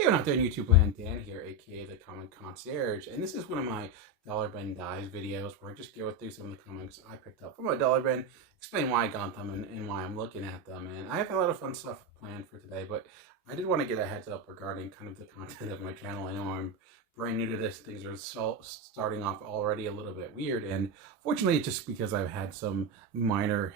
Hey, what out there in YouTube land, Dan here, aka the Comic Concierge, and this is one of my Dollar Bin Dies videos where I just go through some of the comics I picked up from my Dollar Bin, explain why I got them and why I'm looking at them. And I have a lot of fun stuff planned for today, but I did want to get a heads up regarding kind of the content of my channel. I know I'm brand new to this, things are starting off already a little bit weird, and fortunately just because I've had some minor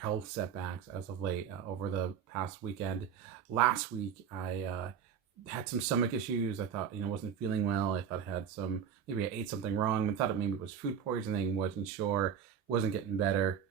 health setbacks as of late over the past weekend. Last week I had some stomach issues. I thought, wasn't feeling well. I thought I had maybe I ate something wrong. I thought maybe it was food poisoning. Wasn't sure. Wasn't getting better.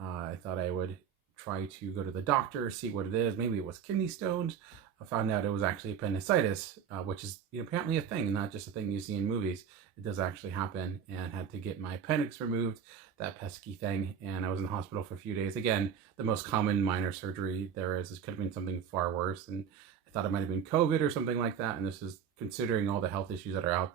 I thought I would try to go to the doctor, see what it is. Maybe it was kidney stones. I found out it was actually appendicitis, which is apparently a thing, not just a thing you see in movies. It does actually happen, and had to get my appendix removed, that pesky thing, and I was in the hospital for a few days. Again, the most common minor surgery there is. This could have been something far worse, and I thought it might have been COVID or something like that, and this is, considering all the health issues that are out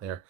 there,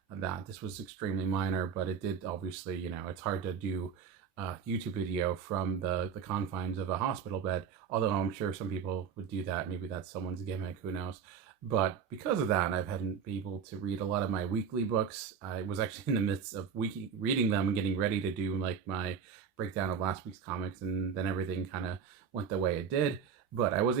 that this was extremely minor, but it did obviously, it's hard to do a YouTube video from the confines of a hospital bed, although I'm sure some people would do that. Maybe that's someone's gimmick, who knows. But because of that, I've hadn't been able to read a lot of my weekly books. I was actually in the midst of reading them and getting ready to do like my breakdown of last week's comics, and then everything kind of went the way it did. But I was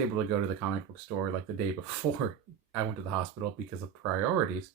able to go to the comic book store like the day before I went to the hospital because of priorities,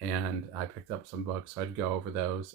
and I picked up some books, so I'd go over those.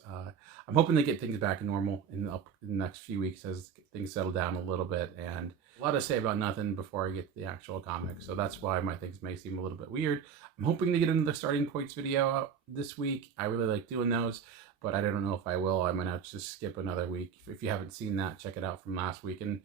I'm hoping to get things back to normal in the next few weeks as things settle down a little bit, and a lot to say about nothing before I get to the actual comic, so that's why my things may seem a little bit weird. I'm hoping to get into the starting points video out this week. I really like doing those, but I don't know if I will. I'm gonna just skip another week. If you haven't seen that, check it out from last week. And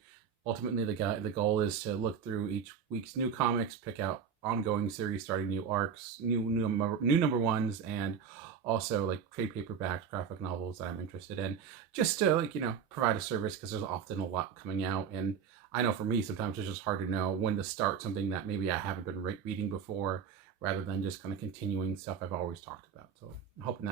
ultimately, the goal is to look through each week's new comics, pick out ongoing series, starting new arcs, new number ones, and also like trade paperbacks, graphic novels that I'm interested in, just to provide a service, because there's often a lot coming out, and I know for me sometimes it's just hard to know when to start something that maybe I haven't been reading before, rather than just kind of continuing stuff I've always talked about. So I'm hoping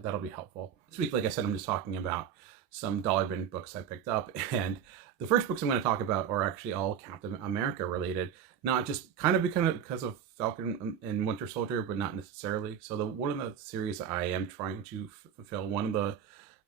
that'll be helpful. This week, like I said, I'm just talking about some Dollar Bin books I picked up, and the first books I'm going to talk about are actually all Captain America related, not just kind of because of Falcon and Winter Soldier, but not necessarily. So one of the series I am trying to fulfill, one of the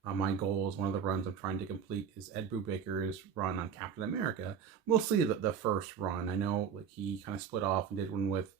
my goals, one of the runs I'm trying to complete, is Ed Brubaker's run on Captain America. Mostly the first run. I know like he kind of split off and did one with,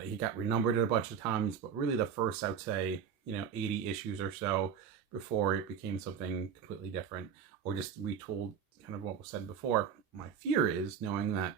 he got renumbered a bunch of times, but really the first, I would say, 80 issues or so before it became something completely different, or just retooled kind of what was said before. My fear is, knowing that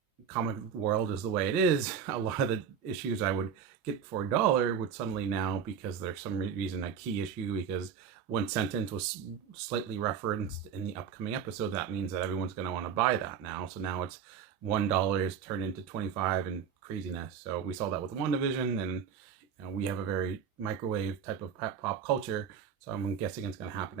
comic world is the way it is, a lot of the issues I would get for $1 would suddenly now, because there's some reason, a key issue, because one sentence was slightly referenced in the upcoming episode, that means that everyone's going to want to buy that now. So now it's $1 is turned into 25 and craziness. So we saw that with WandaVision, and we have a very microwave type of pop culture, so I'm guessing it's going to happen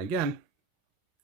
again.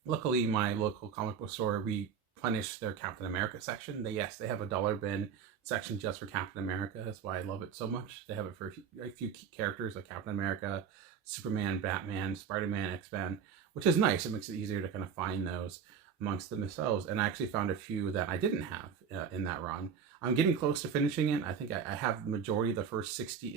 Luckily, my local comic book store replenished their Captain America section. They have a Dollar Bin section just for Captain America. That's why I love it so much. They have it for a few key characters like Captain America, Superman, Batman, Spider-Man, X-Men, which is nice. It makes it easier to kind of find those amongst themselves. And I actually found a few that I didn't have in that run. I'm getting close to finishing it. I think I have the majority of the first 60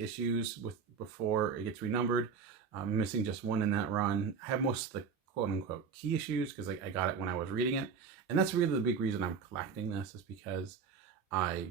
issues before it gets renumbered. I'm missing just one in that run. I have most of the quote-unquote key issues because I got it when I was reading it, and that's really the big reason I'm collecting this, is because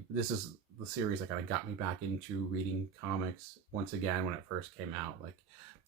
this is the series that kind of got me back into reading comics once again when it first came out. Like,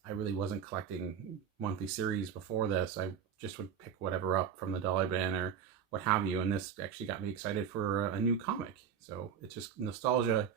I really wasn't collecting monthly series before this. I just would pick whatever up from the Dollar Bin or what have you, and this actually got me excited for a new comic. So it's just nostalgia.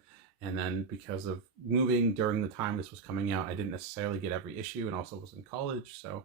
And then because of moving during the time this was coming out, I didn't necessarily get every issue, and also was in college, so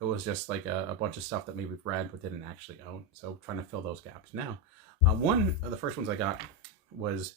it was just like a bunch of stuff that maybe we've read but didn't actually own. So trying to fill those gaps now. One of the first ones I got was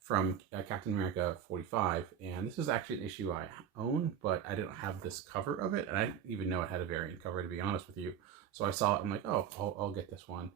from Captain America 45, and this is actually an issue I own, but I didn't have this cover of it, and I didn't even know it had a variant cover, to be honest with you. So I saw it, I'm like, oh, I'll get this one.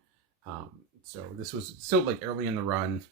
So this was still like early in the run,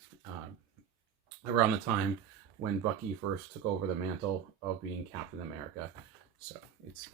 around the time when Bucky first took over the mantle of being Captain America. So it's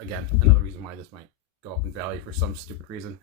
again, another reason why this might go up in value for some stupid reason.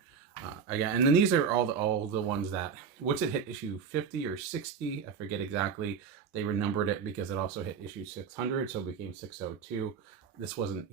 Again, and then these are all the ones that once it hit issue 50 or 60, I forget exactly. They renumbered it because it also hit issue 600, so it became 602. This wasn't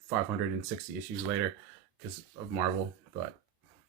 560 issues later because of Marvel, but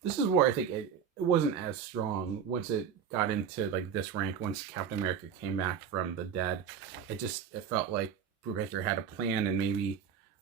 this is where I think it wasn't as strong once it got into like this rank. Once Captain America came back from the dead, it felt like Brubaker had a plan, and maybe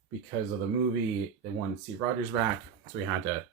because of the movie they wanted Steve Rogers back, so he had to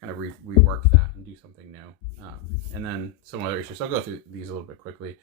kind of rework that and do something new. And then some other issues. So I'll go through these a little bit quickly.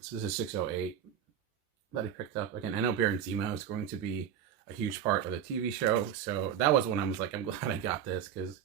So this is 608 that I picked up. Again, I know Baron Zemo is going to be a huge part of the TV show, so that was when I was like, I'm glad I got this, because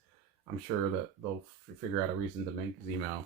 I'm sure that they'll figure out a reason to make Zemo.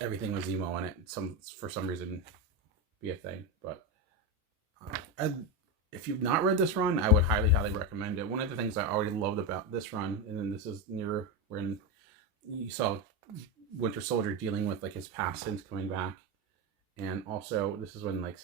Everything with Zemo in it, for some reason, be a thing. But if you've not read this run, I would highly, highly recommend it. One of the things I already loved about this run, and then this is near when you saw Winter Soldier dealing with like his past sins coming back, and also this is when like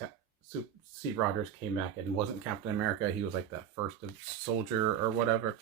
Steve Rogers came back and wasn't Captain America. He was like the first soldier or whatever.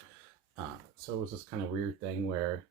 So it was this kind of weird thing where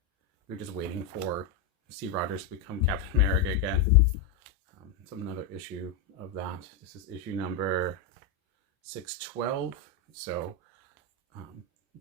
you're just waiting for Steve Rogers to become Captain America again. Some another issue of that. This is issue number 612. So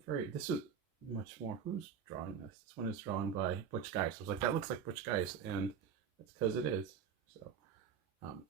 this is much more. Who's drawing this? This one is drawn by Butch Guice. I was like, that looks like Butch Guice, and that's because it is. So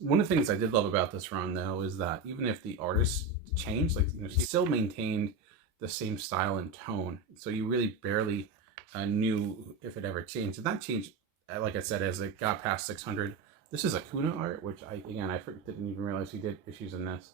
one of the things I did love about this run, though, is that even if the artist changed, like she still maintained the same style and tone. So you really barely knew if it ever changed. And that changed, like I said, as it got past 600. This is Acuna art, which I didn't even realize he did issues in this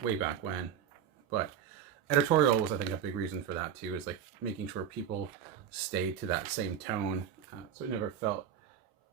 way back when. But editorial was, I think, a big reason for that too, is like making sure people stayed to that same tone. So it never felt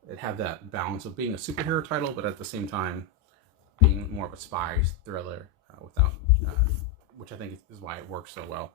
it had that balance of being a superhero title, but at the same time being more of a spy thriller without, which I think is why it works so well.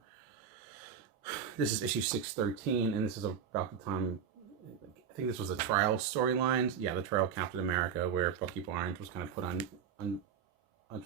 This is issue 613, and this is about the time, I think this was a trial storyline. Yeah, the trial of Captain America, where Bucky Barnes was kind of put on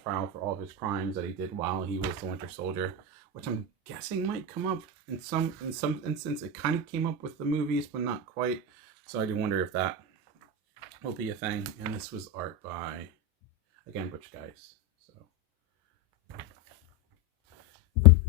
trial for all of his crimes that he did while he was the Winter Soldier, which I'm guessing might come up in some instance. It kind of came up with the movies, but not quite. So I do wonder if that will be a thing. And this was art by, again, Butch Guice.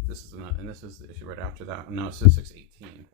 This is another, and this is the issue right after that. No, this is 618.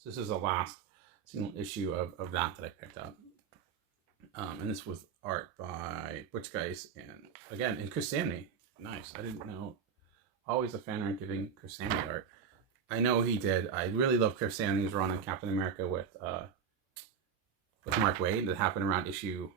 So this is the last single issue of that I picked up. And this was art by Butch Guice and Chris Samney. Nice. I didn't know. Always a fan of giving Chris Samney art. I know he did. I really love Chris Samney's run on Captain America with Mark Waid that happened around issue,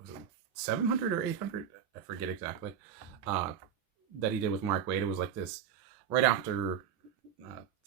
was it 700 or 800? I forget exactly. That he did with Mark Waid. It was like this. Right after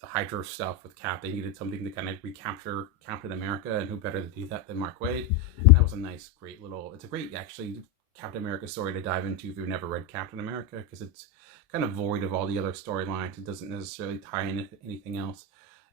the Hydra stuff with Cap, they needed something to kind of recapture Captain America, and who better to do that than Mark Waid? And that was a nice, great little, it's a great, actually, Captain America story to dive into if you've never read Captain America, because it's kind of void of all the other storylines. It doesn't necessarily tie into anything else.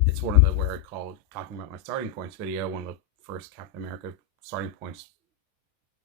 It's one of the, where I called, talking about my starting points video, one of the first Captain America starting points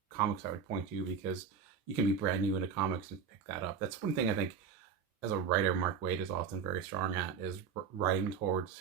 comics I would point to, because you can be brand new into comics and pick that up. That's one thing I think, as a writer, Mark Waid is often very strong at, is writing towards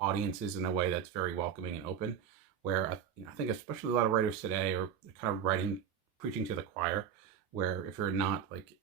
audiences in a way that's very welcoming and open, where I think especially a lot of writers today are kind of preaching to the choir, where if you're not like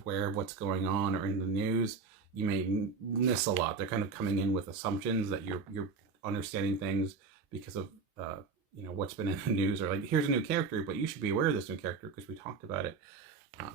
aware of what's going on or in the news, you may miss a lot. They're kind of coming in with assumptions that you're understanding things because of what's been in the news, or like, here's a new character, but you should be aware of this new character because we talked about it.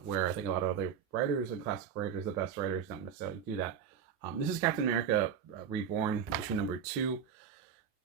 Where I think a lot of other writers and classic writers, the best writers, don't necessarily do that. This is Captain America Reborn, issue number 2.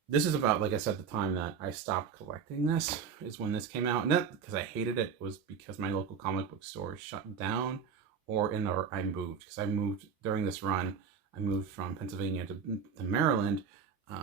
This is about, like I said, the time that I stopped collecting this, is when this came out. And not because I hated it, was because my local comic book store shut down, or I moved. Because I moved during this run. I moved from Pennsylvania to Maryland,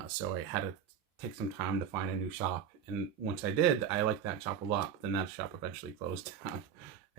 so I had to take some time to find a new shop. And once I did, I liked that shop a lot, but then that shop eventually closed down.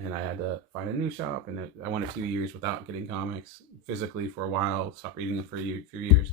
And I had to find a new shop, and I went a few years without getting comics physically for a while, stopped reading them for a few years.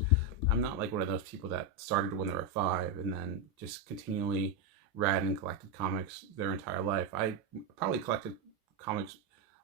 I'm not like one of those people that started when they were 5 and then just continually read and collected comics their entire life. I probably collected comics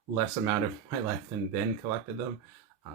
less amount of my life than then collected them.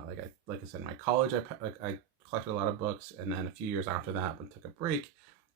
Like I said, in my college, I collected a lot of books, and then a few years after that, I took a break,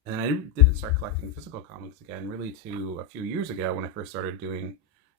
and then I didn't start collecting physical comics again, really to a few years ago when I first started doing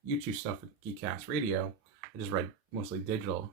YouTube stuff with Geekcast Radio. I just read mostly digital,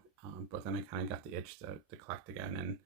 but then I kind of got the itch to collect again, and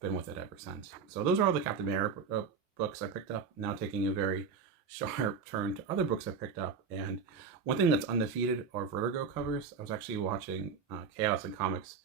been with it ever since. So those are all the Captain America books I picked up. Now taking a very sharp turn to other books I picked up, and one thing that's undefeated are Vertigo covers. I was actually watching Chaos and Comics.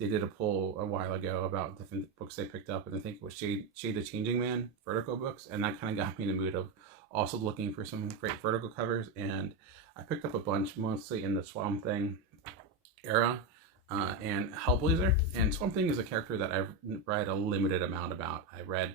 They did a poll a while ago about different books they picked up, and I think it was Shade the Changing Man Vertigo books, and that kind of got me in the mood of also looking for some great Vertigo covers. And I picked up a bunch, mostly in the Swamp Thing era, and Hellblazer. And Swamp Thing is a character that I've read a limited amount about. I read,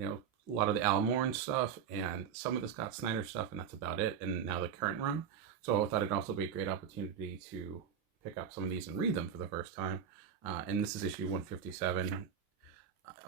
a lot of the Alan Moore stuff and some of the Scott Snyder stuff, and that's about it. And now the current run. So I thought it'd also be a great opportunity to pick up some of these and read them for the first time. And this is issue 157.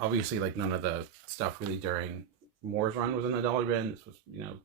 Obviously, like, none of the stuff really during Moore's run was in the dollar bin. This was,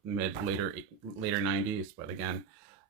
later 90s. But again,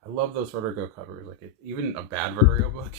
I love those Vertigo covers. Like, even a bad Vertigo book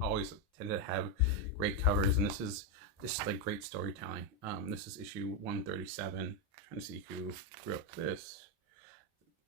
always tend to have great covers, and this is just like great storytelling. This is issue 137. I'm trying to see who wrote this.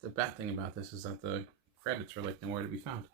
The bad thing about this is that the credits are like nowhere to be found.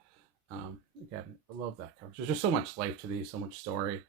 Again, I love that cover. There's just so much life to these, so much story,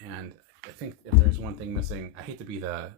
and I think if there's one thing missing, I hate to be the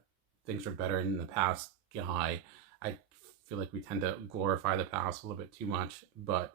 things are better in the past guy. I feel like we tend to glorify the past a little bit too much, but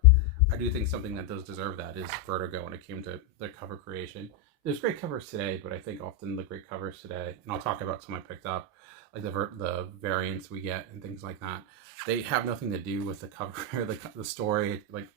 I do think something that does deserve that is Vertigo when it came to their cover creation. There's great covers today, but I think often the great covers today, and I'll talk about some I picked up, like the variants we get and things like that, they have nothing to do with the cover, the story. Like,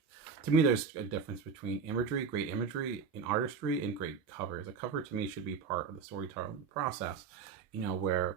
to me, there's a difference between imagery, great imagery, and artistry, and great covers. A cover, to me, should be part of the storytelling process, where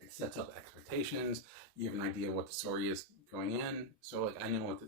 it sets up expectations, you have an idea what the story is going in. So, like, I know what,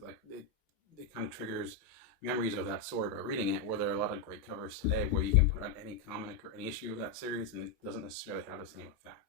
it kind of triggers memories of that story by reading it, where there are a lot of great covers today where you can put on any comic or any issue of that series and it doesn't necessarily have the same effect.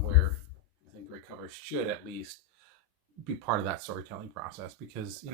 Where I think great covers should at least be part of that storytelling process, because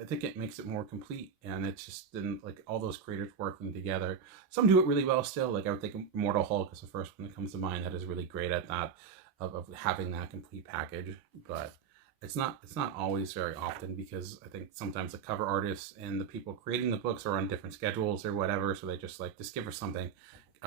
I think it makes it more complete, and it's just then like all those creators working together. Some do it really well still. Like, I would think Immortal Hulk is the first one that comes to mind that is really great at that, of having that complete package. But it's not always very often, because I think sometimes the cover artists and the people creating the books are on different schedules or whatever, so they just give us something.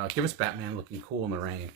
Give us Batman looking cool in the rain,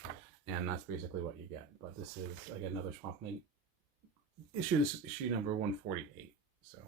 and that's basically what you get. But this is, again, another Swamp Thing issue. This is issue number 148. So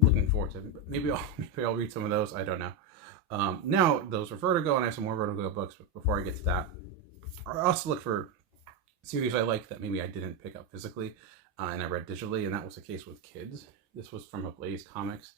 looking forward to it. But maybe I'll read some of those. I don't know. Now those are Vertigo, and I have some more Vertigo books. But before I get to that, I also look for series I like that maybe I didn't pick up physically, and I read digitally, and that was the case with Kids. This was from Blaze Comics,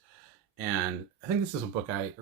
and I think this is a book I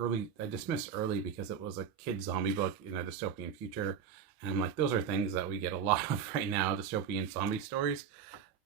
dismissed early because it was a kid zombie book in a dystopian future, and I'm like, those are things that we get a lot of right now, dystopian zombie stories.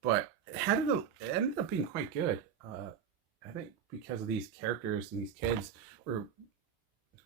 But it ended up being quite good. I think because of these characters and these kids were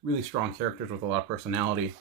really strong characters with a lot of personality,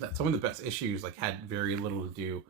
that some of the best issues had very little to do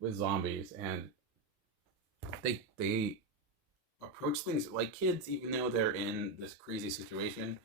with zombies, and they approach things like kids, even though they're in this crazy situation.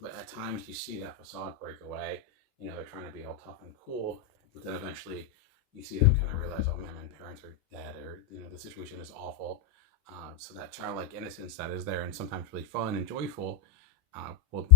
But at times you see that facade break away. They're trying to be all tough and cool, but then eventually you see them kind of realize, oh man, my parents are dead, or the situation is awful. So that childlike innocence that is there, and sometimes really fun and joyful, will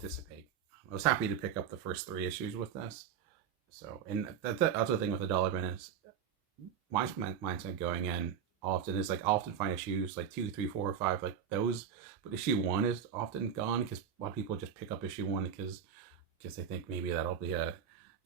dissipate. I was happy to pick up the first 3 issues with this. So, and the other thing with the dollar bin is my mindset going in often is I'll often find issues 2, 3, 4, or 5 like those, but issue 1 is often gone because a lot of people just pick up issue 1 because they think maybe that'll be a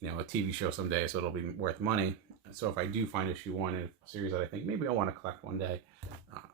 TV show someday, so it'll be worth money. So if I do find issue 1 in a series that I think maybe I want to collect one day,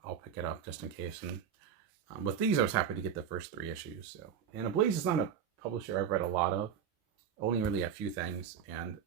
I'll pick it up just in case. And with these, I was happy to get the first 3 issues. So, and Blaze is not a publisher I've read a lot of, only really a few things, and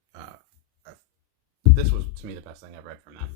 this was to me the best thing I've read from them.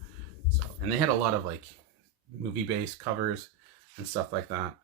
So, and they had a lot of movie-based covers and stuff like that.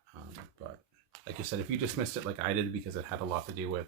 But like you said, if you dismissed it like I did because it had a lot to do with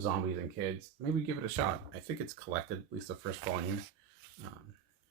zombies and kids, maybe give it a shot. I think it's collected, at least the first volume.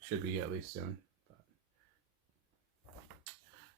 Should be at least soon. But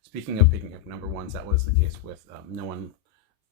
speaking of picking up number 1s, that was the case with No One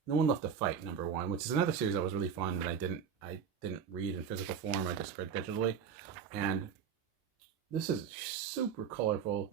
No One Left to Fight, #1, which is another series that was really fun that I didn't read in physical form. I just read digitally, and this is super colorful.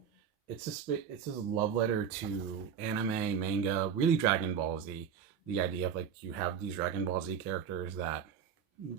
It's this love letter to anime, manga, really Dragon Ball Z. The idea of like you have these Dragon Ball Z characters that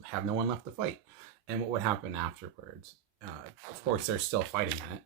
have no one left to fight, and what would happen afterwards. Of course, they're still fighting it,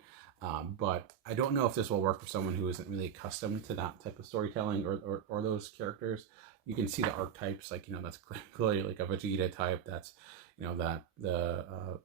but I don't know if this will work for someone who isn't really accustomed to that type of storytelling or those characters. You can see the archetypes, like, that's clearly like a Vegeta type. That's, that the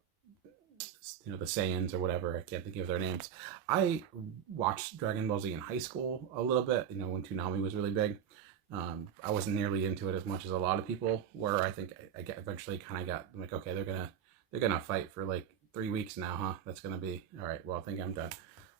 Saiyans or whatever. I can't think of their names. I watched Dragon Ball Z in high school a little bit, when Toonami was really big. I wasn't nearly into it as much as a lot of people were. I think I eventually kind of got, I'm like, okay, they're gonna fight for like 3 weeks now, huh? That's gonna be all right. Well, I think I'm done.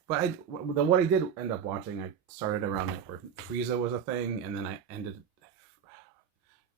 But what I did end up watching, I started around like where Frieza was a thing, and then I ended.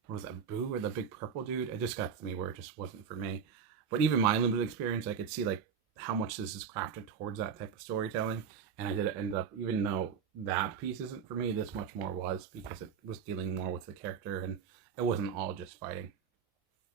What was that, Boo or the big purple dude? It just got to me where it just wasn't for me. But even my limited experience, I could see like how much this is crafted towards that type of storytelling. And I did end up, even though that piece isn't for me, this much more was, because it was dealing more with the character and it wasn't all just fighting.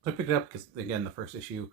So I picked it up because, again, the first issue,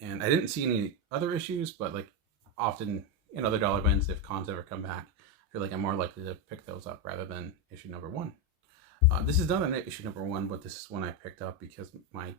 and I didn't see any other issues, but like often in other dollar bins, if cons ever come back, I feel like I'm more likely to pick those up rather than issue #1. This is not an issue #1, but this is one I picked up because my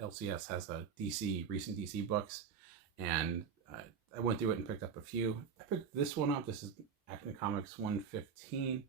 LCS has a recent DC books, and I went through it and picked up a few. I picked this one up. This is Action Comics 115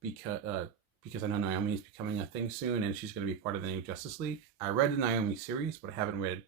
because I know Naomi is becoming a thing soon, and she's going to be part of the new Justice League. I read the Naomi series, but I haven't read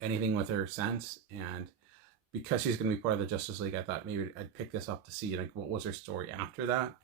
anything with her since, and because she's going to be part of the Justice League, I thought maybe I'd pick this up to see like what was her story after that.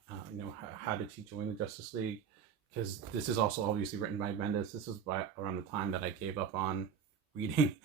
How did she join the Justice League? Because this is also obviously written by Bendis. This is around the time that I gave up on reading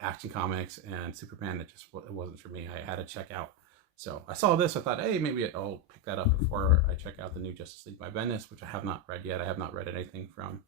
Action Comics and Superman. It wasn't for me. I had to check out. So I saw this. I thought, hey, maybe I'll pick that up before I check out the new Justice League by Bendis, which I have not read yet. I have not read anything from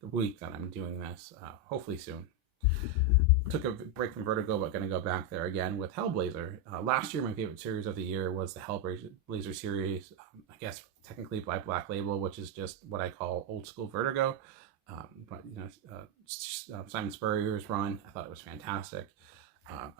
the week that I'm doing this. Hopefully soon. Took a break from Vertigo, but going to go back there again with Hellblazer. Last year, my favorite series of the year was the Hellblazer series. I guess technically by Black Label, which is just what I call old school Vertigo. But Simon Spurrier's run, I thought it was fantastic.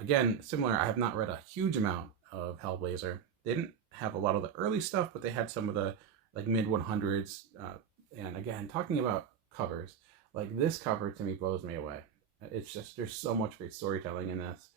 Again, similar. I have not read a huge amount of Hellblazer. They didn't have a lot of the early stuff, but they had some of the like mid 100s. And again, talking about covers, like this cover to me blows me away. It's just, there's so much great storytelling in this.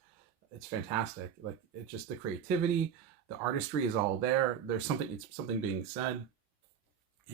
It's fantastic. Like, it's just the creativity, the artistry is all there. There's something being said,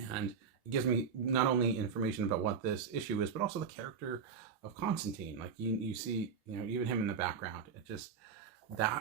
and it gives me not only information about what this issue is, but also the character of Constantine. Like you see, even him in the background. It just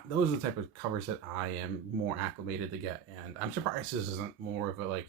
those are the type of covers that I am more acclimated to get, and I'm surprised this isn't more of a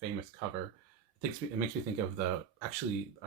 famous cover. It makes me think of a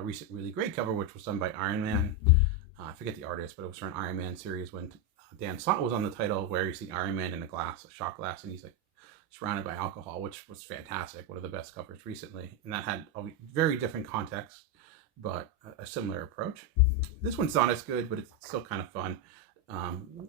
recent really great cover, which was done by Iron Man. I forget the artist, but it was for an Iron Man series when Dan Slott was on the title, where you see Iron Man in a shot glass, and he's like surrounded by alcohol, which was fantastic. One of the best covers recently, and that had a very different context, but a similar approach. This one's not as good, but it's still kind of fun.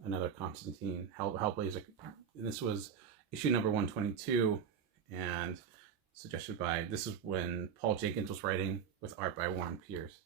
Another Constantine Hellblazer. This was issue number 122, and suggested by, this is when Paul Jenkins was writing with art by Warren Pierce.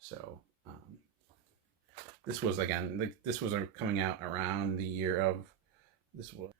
So this was, again, this was coming out around the year of, this was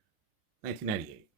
1998.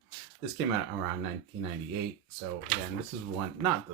This came out around 1998. So again, this is one, not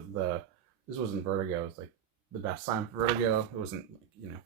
this wasn't Vertigo. It was like the best time for Vertigo. It wasn't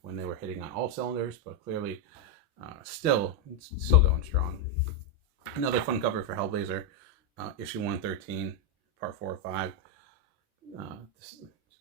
when they were hitting on all cylinders, but clearly still going strong. Another fun cover for Hellblazer, issue 113. Part 4 or 5.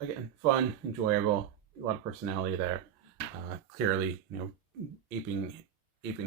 Again, fun, enjoyable, a lot of personality there. Clearly, aping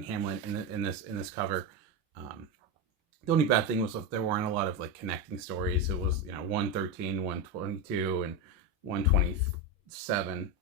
Hamlet in this cover. The only bad thing was that there weren't a lot of connecting stories. It was 113, 122, and 127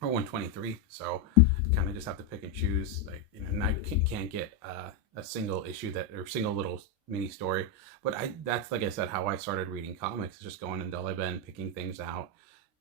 or 123. So you kind of just have to pick and choose. Now you can't get a single issue or single little mini story. But that's, like I said, how I started reading comics, is just going in Dollar Bin, picking things out,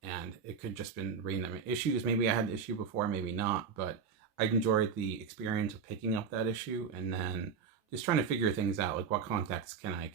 and it could just been reading them issues. Maybe I had the issue before, maybe not, but I enjoyed the experience of picking up that issue and then just trying to figure things out, like what context can I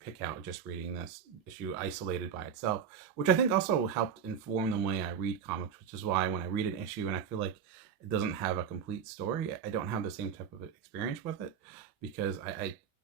pick out just reading this issue isolated by itself, which I think also helped inform the way I read comics, which is why when I read an issue and I feel like it doesn't have a complete story, I don't have the same type of experience with it, because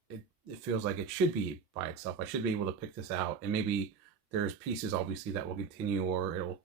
it feels like it should be by itself. I should be able to pick this out, and maybe there's pieces obviously that will continue, or it'll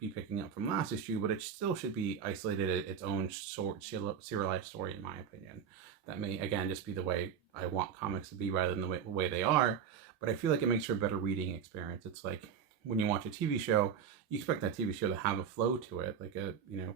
be picking up from last issue, but it still should be isolated at its own short serialized story, in my opinion. That may, again, just be the way I want comics to be rather than the way they are, but I feel like it makes for a better reading experience. It's like when you watch a TV show, you expect that TV show to have a flow to it, like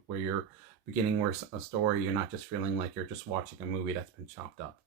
where you're beginning where a story, you're not just feeling like you're just watching a movie that's been chopped up.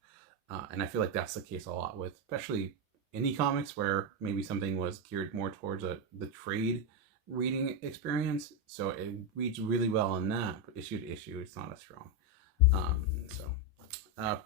And I feel like that's the case a lot with, especially indie comics, where maybe something was geared more towards the trade reading experience, so it reads really well in that, but issue to issue it's not as strong.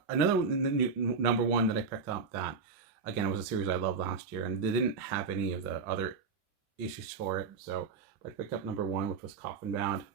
Another number one that I picked up, that again was a series I loved last year, and they didn't have any of the other issues for it, so I picked up number one, which was Coffin Bound.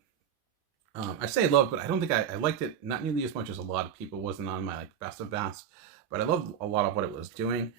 I say I loved, but I don't think I liked it not nearly as much as a lot of people. It wasn't on my best of best, but I loved a lot of what it was doing.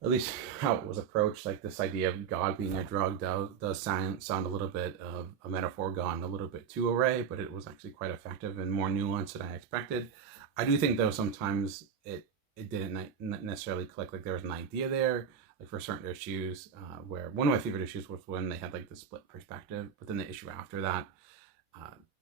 At least how it was approached, like this idea of God being a drug does sound a little bit of a metaphor gone a little bit too array, but it was actually quite effective and more nuanced than I expected. I do think, though, sometimes it didn't necessarily click. Like there was an idea there, like for certain issues, where one of my favorite issues was when they had like the split perspective, but then the issue after that,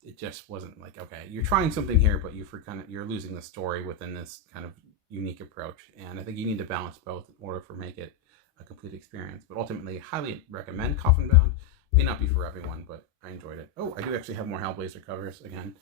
it just wasn't like, okay, you're trying something here, but you're losing the story within this kind of unique approach, and I think you need to balance both in order for make it a complete experience. But ultimately, highly recommend Coffin Bound. May not be for everyone, but I enjoyed it. Oh, I do actually have more Hellblazer covers. Again,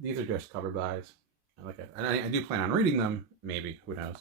these are just cover buys. I like it, and I do plan on reading them. Maybe, who knows?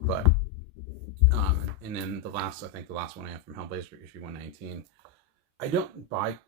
But and then the last one I have from Hellblazer, issue 119. I don't buy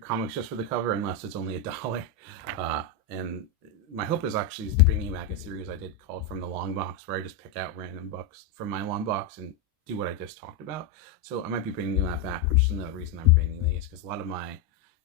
comics just for the cover unless it's only $1. And my hope is actually bringing back a series I did called From the Long Box, where I just pick out random books from my long box and do what I just talked about. So I might be bringing that back, which is another reason I'm bringing these, because a lot of my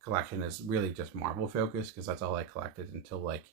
collection is really just Marvel focused, because that's all I collected until like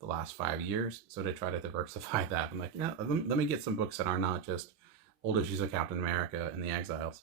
the last 5 years. So to try to diversify that, I'm like, let me get some books that are not just old issues of Captain America and the Exiles.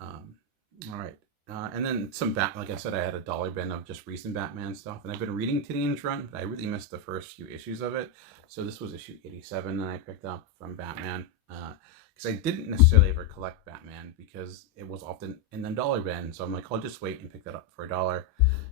All right. And then like I said, I had a dollar bin of just recent Batman stuff, and I've been reading Tinian's run, but I really missed the first few issues of it. So this was issue 87 that I picked up from Batman, because I didn't necessarily ever collect Batman because it was often in the dollar bin. So I'm like, I'll just wait and pick that up for $1.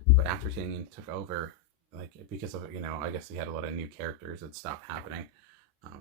But after Tinian took over, like because of I guess he had a lot of new characters, it stopped happening.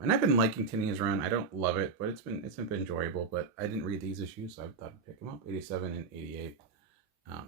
And I've been liking Tinian's run. I don't love it, but it's been enjoyable. But I didn't read these issues, so I thought I'd pick them up, 87 and 88.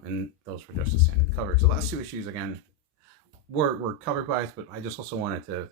And those were just a standard cover. So the last two issues, again, were cover buys, but I just also wanted to,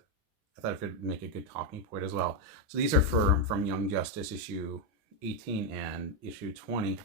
I thought it would make a good talking point as well. So these are from Young Justice issue 18 and issue 20.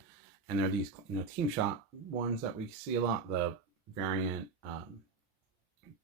And they're these, team shot ones that we see a lot, the variant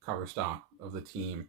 cover stock of the team.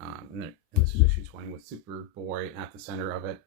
And this is issue 20 with Superboy at the center of it.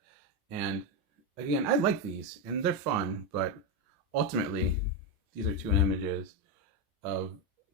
And again, I like these, and they're fun, but ultimately, these are two images of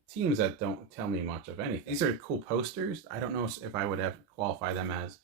teams that don't tell me much of anything. These are cool posters. I don't know if I would have qualify them as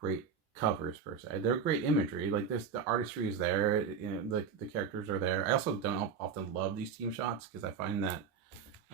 great covers per se. They're great imagery. Like the artistry is there. The characters are there. I also don't often love these team shots, because I find that,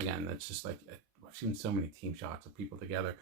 again, that's just like, I've seen so many team shots of people together.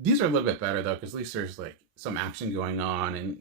These are a little bit better though, because at least there's like some action going on, and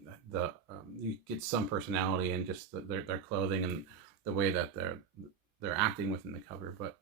you get some personality in just their clothing and the way that they're acting within the cover. But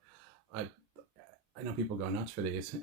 I know people go nuts for these,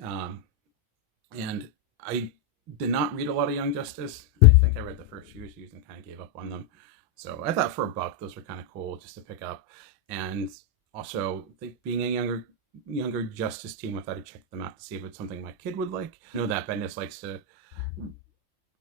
and I did not read a lot of Young Justice. I think I read the first few issues and kind of gave up on them. So I thought for $1 those were kind of cool just to pick up, and also being a younger Justice team, I thought I'd check them out to see if it's something my kid would like. I know that Bendis likes to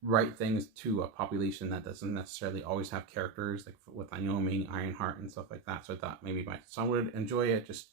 write things to a population that doesn't necessarily always have characters, like with Naomi, Ironheart, and stuff like that. So I thought maybe my son would enjoy it, just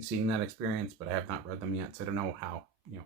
seeing that experience, but I have not read them yet, so I don't know how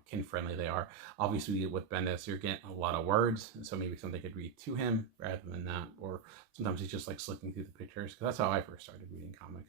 kin-friendly they are. Obviously, with Bendis, you're getting a lot of words, so maybe something could read to him rather than that, or sometimes he's just like slicking through the pictures, because that's how I first started reading comics.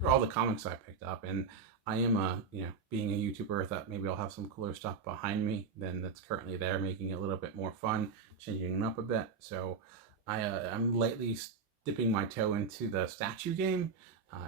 For all the comics I picked up, and I am being a YouTuber, I thought maybe I'll have some cooler stuff behind me than that's currently there, making it a little bit more fun, changing it up a bit. So I'm lately dipping my toe into the statue game,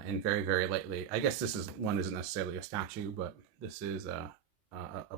and very, very lately. I guess this is one isn't necessarily a statue, but this is a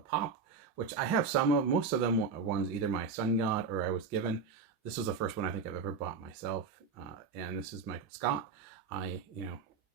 pop, which I have some of. Most of them are ones either my son got or I was given. This was the first one I think I've ever bought myself, and this is Michael Scott. I,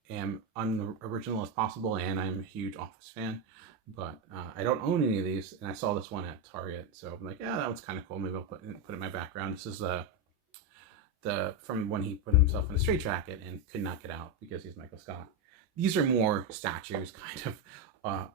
am unoriginal as possible, and I'm a huge Office fan, but I don't own any of these, and I saw this one at Target, so I'm like, yeah, that was kind of cool. Maybe I'll put it in my background. This is the from when he put himself in a straitjacket and could not get out because he's Michael Scott. These are more statues, kind of.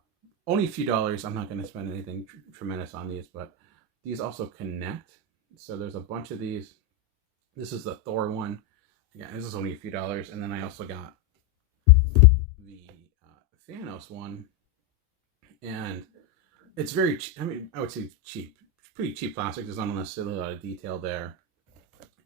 Only a few dollars. I'm not going to spend anything tremendous on these, but these also connect. So there's a bunch of these. This is the Thor one. Again, this is only a few dollars. And then I also got the Thanos one. And it's very cheap. I mean, I would say cheap. It's pretty cheap plastic. There's not necessarily a lot of detail there.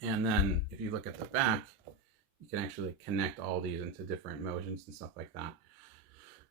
And then if you look at the back, you can actually connect all these into different motions and stuff like that.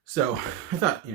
So I thought,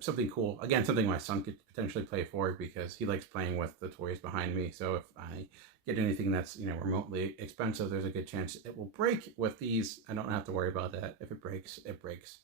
something cool. Again, something my son could potentially play for because he likes playing with the toys behind me. So if I get anything that's, remotely expensive, there's a good chance it will break. With these, I don't have to worry about that. If it breaks, it breaks.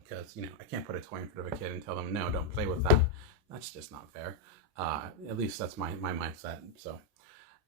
Because, I can't put a toy in front of a kid and tell them, no, don't play with that. That's just not fair. At least that's my mindset. So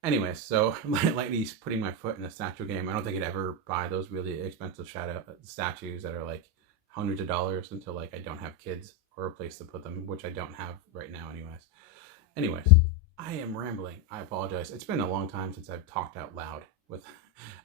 anyways, so lately putting my foot in a statue game. I don't think I'd ever buy those really expensive statues that are like hundreds of dollars until like I don't have kids or a place to put them, which I don't have right now anyways. I am rambling. I apologize. It's been a long time since I've talked out loud with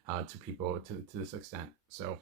to people to this extent. So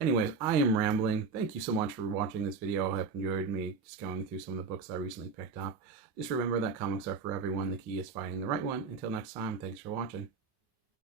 anyways, I am rambling. Thank you so much for watching this video. I hope you enjoyed me just going through some of the books I recently picked up. Just remember that comics are for everyone. The key is finding the right one. Until next time, thanks for watching.